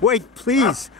Wait, please.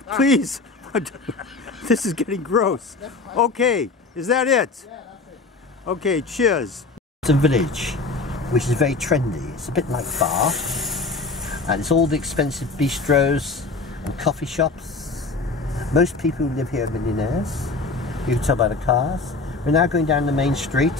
This is getting gross. Okay, is that it? Yeah, that's it. Okay, cheers. It's a village, which is very trendy. It's a bit like Bath, and it's all the expensive bistros and coffee shops. Most people who live here are millionaires. You can tell by the cars. We're now going down the main street,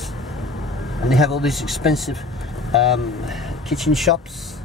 and they have all these expensive kitchen shops.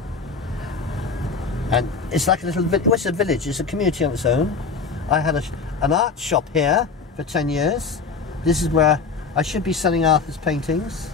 And it's like a little village. Well, it's a village. It's a community on its own. I had an art shop here for 10 years. This is where I should be selling Arthur's paintings.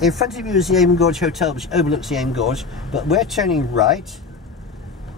In front of you is the Avon Gorge Hotel, which overlooks the Avon Gorge, but we're turning right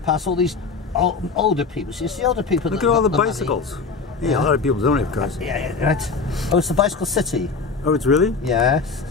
past all these older people. See, it's the older people. Look that at all got the money. bicycles. Yeah, a lot of people don't have cars. Yeah, right. Oh, it's the bicycle city. Oh, it's really? Yes.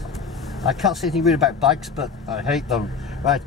I can't say anything rude about bikes, but I hate them. Right.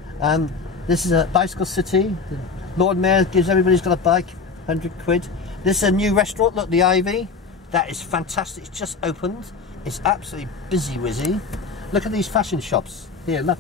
This is a bicycle city. The Lord Mayor gives everybody who's got a bike 100 quid. This is a new restaurant. Look, the Ivy. That is fantastic. It's just opened. It's absolutely busy-wizzy. Look at these fashion shops. Here, look.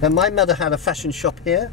Now, my mother had a fashion shop here,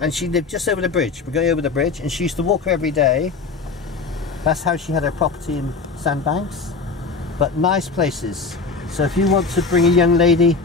and she lived just over the bridge. We're going over the bridge, and she used to walk every day. That's how she had her property in Sandbanks. But nice places. So if you want to bring a young lady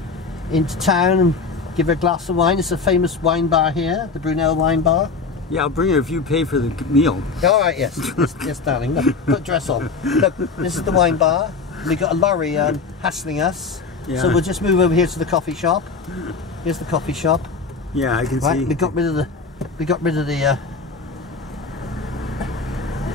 into town and give her a glass of wine, it's a famous wine bar here, the Brunel Wine Bar. Yeah, I'll bring her if you pay for the meal. All right, yes, yes, darling. Look, put a dress on. Look, this is the wine bar. We got a lorry hassling us, Yeah. so we'll just move over here to the coffee shop. Here's the coffee shop. Yeah, I can Right, see. we got rid of the.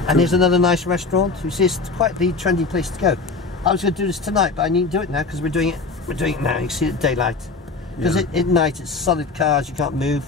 And here's another nice restaurant. You see, it's quite the trendy place to go. I was going to do this tonight, but I need to do it now because we're doing it We're doing it now. You can see it at daylight. Because at night it's solid cars. You can't move.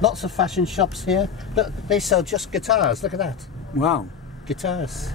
Lots of fashion shops here. Look, they sell just guitars. Look at that. Wow. Guitars.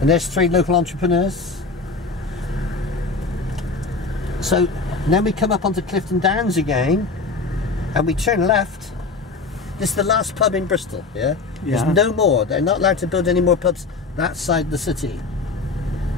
And there's 3 local entrepreneurs. So then we come up onto Clifton Downs again, and we turn left. This is the last pub in Bristol. Yeah. There's no more. They're not allowed to build any more pubs that side of the city.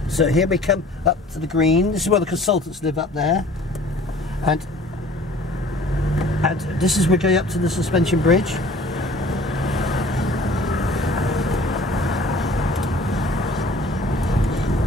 So here we come up to the green. This is where the consultants live up there, and this is we're going up to the suspension bridge.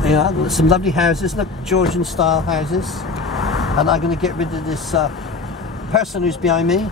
Yeah, some lovely houses. Look, Georgian style houses. And I'm going to get rid of this person who's behind me.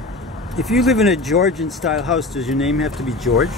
If you live in a Georgian style house, does your name have to be George?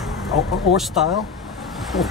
Or Style.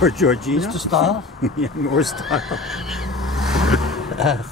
Or Georgina? Mr. Style. Yeah, or Style.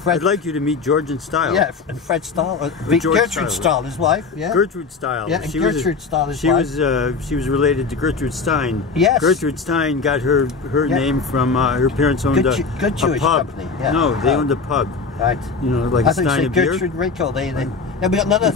Fred, I'd like you to meet Georgian Style. yeah, and Fred Style. Gertrude Style, his wife. Yeah. Gertrude Style. Yeah, and Gertrude Style, his wife. She was related to Gertrude Stein. Yes. Gertrude Stein got her name from her parents owned Good a Jewish pub. company. Yeah. No, they owned a pub. Right. You know, like I a think Stein so. of beer. Gertrude Rico. Yeah, we got another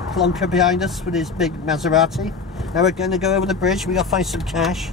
plonker behind us with his big Maserati. Now we're going to go over the bridge. We got to find some cash.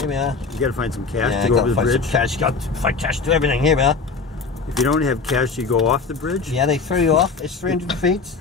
Here we are. You got to find some cash Yeah, to go over the find bridge. some cash. You got to find cash to everything. Here we are. If you don't have cash, you go off the bridge. Yeah, they throw you off. It's 300 feet.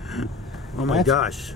Oh my gosh.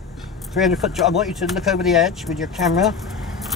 300 foot drop. I want you to look over the edge with your camera.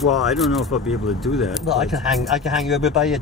Well, I don't know if I'll be able to do that. Well, I can hang you over by your.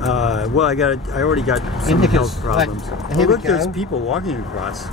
Well, I already got some health problems. Right. Oh, Here look, we go. there's people walking across.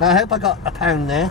Now I hope I got £1 there.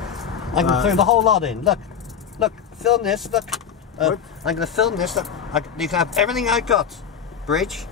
I can throw the whole lot in. Look, film this. Look, What? I'm going to film this. Look, you can have everything I got. Bridge,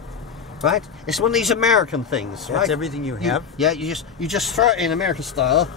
right? It's one of these American things, right? That's everything you have? Yeah, you just throw it in American style,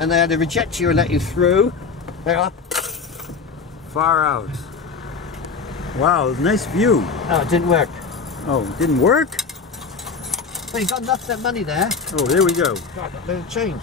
and they either reject you or let you through. There you are. Far out. Wow, nice view. Oh, it didn't work. Oh, it didn't work? Well, you got enough that money there. Oh, there we go. God, that little change.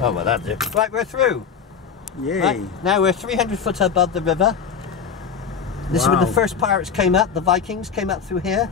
Oh, well, that did. Right, we're through. Yay. Right, now we're 300 foot above the river. This is when the first pirates came up. The Vikings came up through here.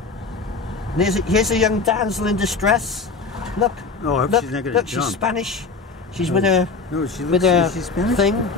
And here's a young damsel in distress. Look. Oh, I hope look, she's not going to look, jump. she's Spanish. She's with her No, she with looks, her is she Spanish? thing.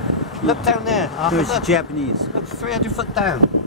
Look down there. No, Look, she's Japanese. look, 300 foot down.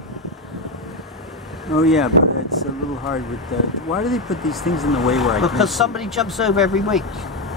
Oh yeah, but it's a little hard with the... Why do they put these things in the way where I can't Because see? somebody jumps over every week.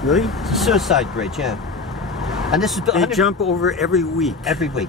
Really? It's a suicide bridge, yeah. And this is built They jump over every week. every week.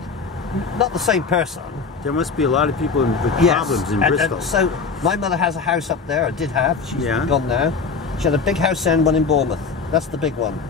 Not the same person. There must be a lot of people with problems in Bristol. So my mother has a house up there, or did have. She's Yeah. gone now. She had a big house there and one in Bournemouth. That's the big one.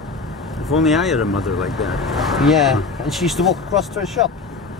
If only I had a mother like that. Yeah, and she used to walk across to her shop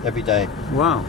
every day. Wow.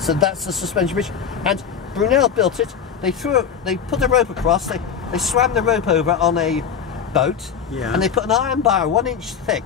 So that's the suspension bridge. And Brunel built it. They put a rope across. They swam the rope over on a boat. Yeah. And they put an iron bar 1 inch thick,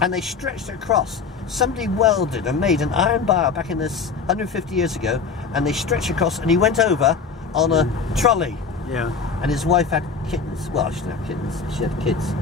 and they stretched it across. Somebody welded and made an iron bar back in this 150 years ago, and they stretched across, and he went over on a trolley. Yeah. And his wife had kittens. Well, she didn't have kittens. She had kids.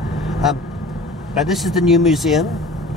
Now this is the new museum.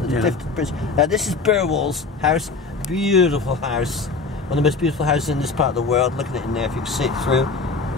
The Yeah. Clifton Bridge. This is Burwell's house. Beautiful house. One of the most beautiful houses in this part of the world. Looking at it in there, if you can see it through.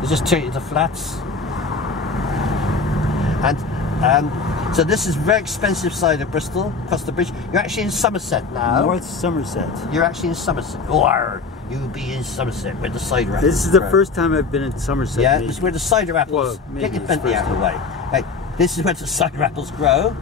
They just turn it into flats. And so this is very expensive side of Bristol, across the bridge. You're actually in Somerset now. North Somerset. You're actually in Somerset. Or you be in Somerset where the cider apples This is the grow. first time I've been in Somerset. Yeah, maybe. this is where the cider apples. Well, maybe Get your it's plenty first out of the way. Hey, this is where the cider apples grow,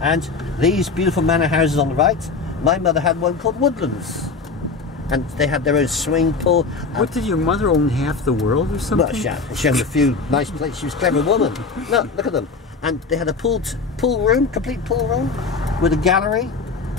and these beautiful manor houses on the right. My mother had one called Woodlands, and they had their own swimming pool. What, did your mother own half the world or something? Well, she owned a few nice places. She was a clever woman. No, look at them. And they had a pool room, complete pool room, with a gallery.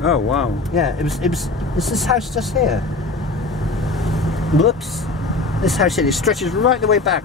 Oh wow. Yeah, it's this house just here. Whoops. This house here, it stretches right the way back.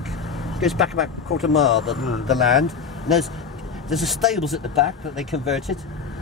Goes back about a quarter mile, the land. And there's a stables at the back that they converted.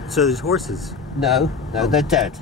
So there's horses. No, they're dead.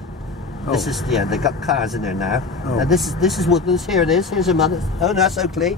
This Oh. is, yeah, they've got cars in there now. Oh. And this is Woodlands. Here it is. Here's a mother. Oh no, that's Oakley.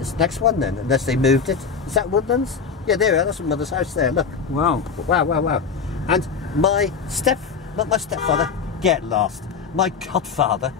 It's the next one then, unless they moved it. Is that Woodlands? Yeah, there we are. That's my mother's house there. Look. Wow. Wow. And not my stepfather, get lost. My godfather.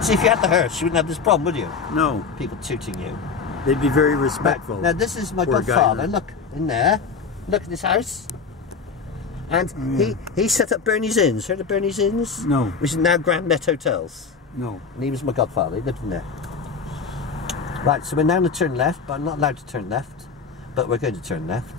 See, if you had the hearse, you wouldn't have this problem, would you? No. People tooting you. They'd be very respectful. Now this is my Poor guy, godfather. then. Look in there. Look at this house. And he set up Bernie's Inns. Heard of Bernie's Inns? No. Which is now Grand Met Hotels. No. And he was my godfather. He lived in there. Right, so we're now going to turn left, but I'm not allowed to turn left. But we're going to turn left.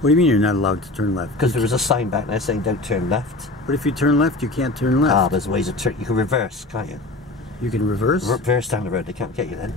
What do you mean you're not allowed to turn left? Because there was a sign back there saying don't turn left. But if you turn left, you can't turn left. Ah, there's ways of turn. You can reverse, can't you? You can reverse? Reverse down the road. They can't get you then.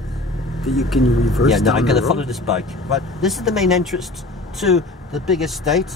You can reverse Yeah, no, down I'm the going to road? follow this bike. Right, this is the main entrance to the big estate.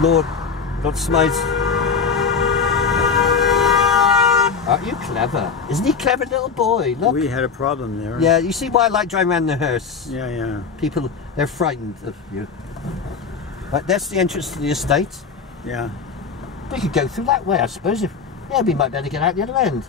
Lord Smythe. Aren't you clever? Isn't he clever, little boy? Look. We had a problem there. Yeah, you see why I like driving around in the hearse? Yeah, yeah. People, they're frightened of you. Right, that's the entrance to the estate. Yeah. We could go through that way, I suppose. Yeah, we might be able to get out the other end.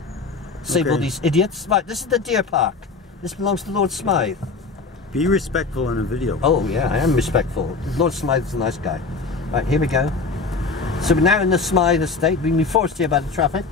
Save all these idiots. Right, this is the deer park. This belongs to Lord Smythe. Be respectful in a video. Oh, yeah, I am respectful. Lord Smythe's a nice guy. Right, here we go. So we're now in the Smythe estate. We've been forced here by the traffic.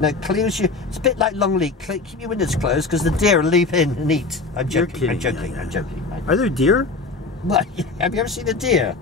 Now, close your... It's a bit like Longleat. Keep your windows closed because the deer will leap in and eat. I'm You're joking. kidding. I'm joking. Yeah, yeah. I'm joking. Are there deer? Well, have you ever seen a deer?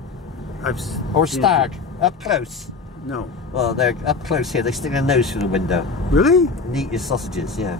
Or seen stag? Up close? No. Well, they're up close here. They stick their nose through the window Really? and eat your sausages, yeah.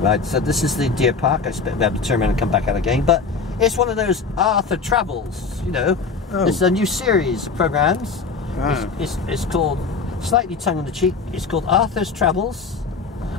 Right, so this is the deer park. I expect to be able to turn around and come back out again. But it's one of those Arthur Travels, you know. Oh. It's a new series of programs. Ah. It's called, slightly tongue-in-the-cheek, it's called Arthur's Travels.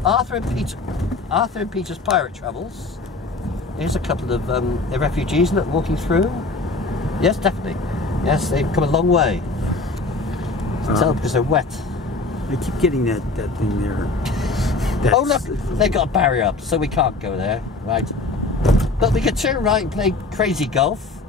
Arthur and Peter's Pirate Travels. Here's a couple of refugees walking through. Yes, definitely. Yes, they've come a long way. Tell because they're wet. I keep getting that thing there. Oh look, they got a barrier up, so we can't go there, right? But we could turn right and play crazy golf.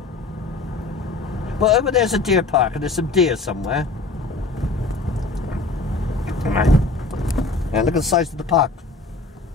Well, over there's a deer park, and there's some deer somewhere. And look at the size of the park.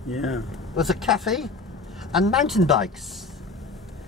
Yeah. There's a cafe and mountain bikes.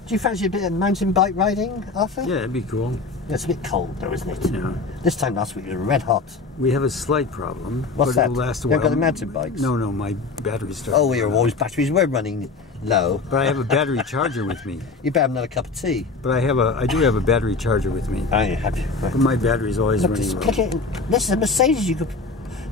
Do you fancy a bit of mountain bike riding, Arthur? Yeah, that'd be cool. Yeah, it's a bit cold though, isn't it? Yeah. This time last week it was red hot. We have a slight problem. What's but that? It'll last a You while. got the mountain bikes? No, my battery's starting. Oh, your always batteries were running low. But I have a battery charger with me. You better have another cup of tea. But I do have a battery charger with me. I have you. But my battery's always Look, running just low. click it in. This is a Mercedes. You could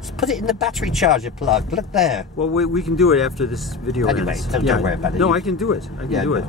just put it in the battery charger plug. Look there. Well, we can do it after this video Anyway, ends. don't worry about it. No, You- I can do it. I can Yeah, do it.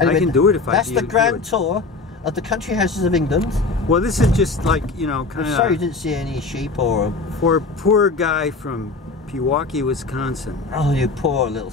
Anyway, I can do it if I That's do the grand it. tour of the country houses of England. Well, this is just like, you know, kind I'm sorry you of didn't see any sheep or... for a poor guy from Pewaukee, Wisconsin. Oh, you poor little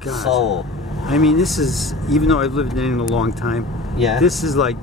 God. soul. I mean, this is, even though I've lived in England a long time, Yeah. this is like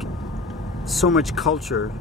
so much culture.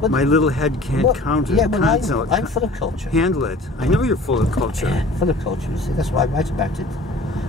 Well, my little head can't well, count it. Yeah, well, Count I'm full of culture. handle it. I know you're full of culture. Yeah, full of culture. You see, that's why I write about it.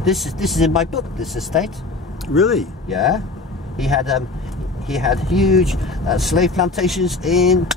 This is in my book. This estate. Really? Yeah, he had huge slave plantations in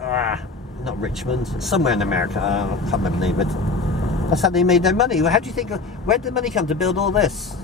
not Richmond, somewhere in America. I can't remember the name of it. That's how they made their money. How do you think? Where did the money come to build all this?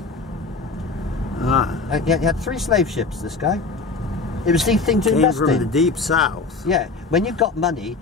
He had 3 slave ships. This guy. It was the thing to Came invest from in. the deep south. Yeah, when you've got money,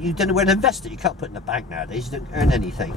you don't know where to invest it. You can't put it in the bank nowadays. You don't earn anything.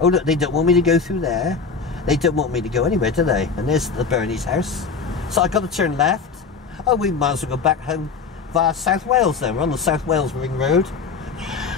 Oh look, they don't want me to go through there. They don't want me to go anywhere, do they? And there's the Bernie's house. So I've got to turn left. Oh, we might as well go back home via South Wales then. We're on the South Wales Ring Road.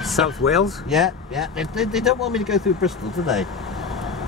South Wales? Yeah. They don't want me to go through Bristol, do they?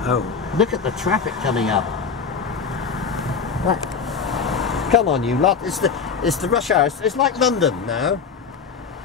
Oh. Look at the traffic coming up. Right. Come on, you lot. It's the rush hour. It's like London now.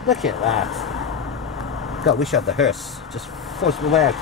Look at that. God, I wish I had the hearse. Just force my way out.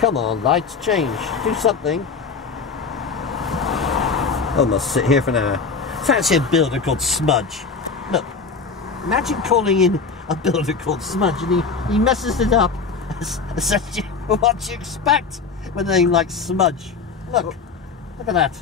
Come on, lights, change. Do something. I must sit here for an hour. Fancy a builder called Smudge. Look, imagine calling in a builder called Smudge and he messes it up. What do you expect with a name like Smudge? Look at that.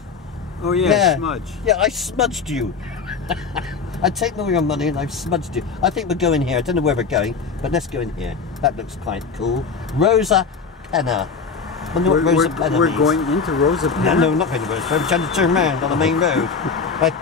Oh yeah, smudge. Yeah, I smudged you. I've taken all your money and I've smudged you. I think we'll go in here. I don't know where we're going, but let's go in here. That looks quite cool. Rosa Penna. We're going into Rosa Penna? No, not going to Rosa Penna. We're trying to turn around on the main road. Right.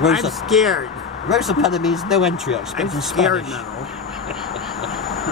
Rosa. I'm scared. Rosa Penna means no entry, I suppose. I'm scared now.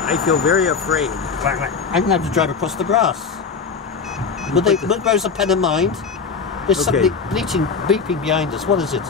I feel very afraid. I'm going to have to drive across the grass. Would Rose a pen in mind? There's Okay. something beeping behind us. What is it?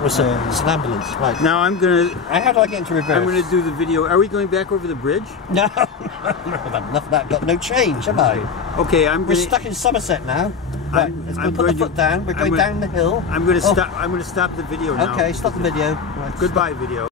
Or it's an ambulance. Right. Now I'm gonna. How do I get into reverse? I'm gonna do the video. Are we going back over the bridge? No, I've had enough of that. Got no change, have I? Okay, We're stuck in Somerset now. Right, let's go put the foot down. We're going down the hill. I'm gonna stop. I'm gonna stop the video now. Okay, stop the video. Right, Goodbye, video.